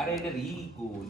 আরে এটা রি কই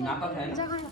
নাটা থাকে না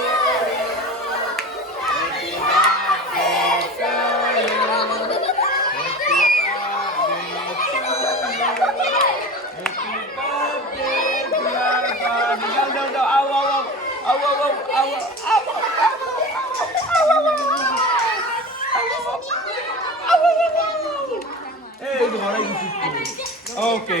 ওকে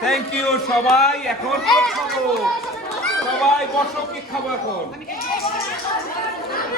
থ্যাংক ইউ সবাই এখন খাবো সবাই বসো কি খাবো এখন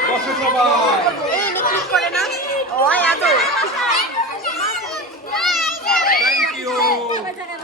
বসো সবাই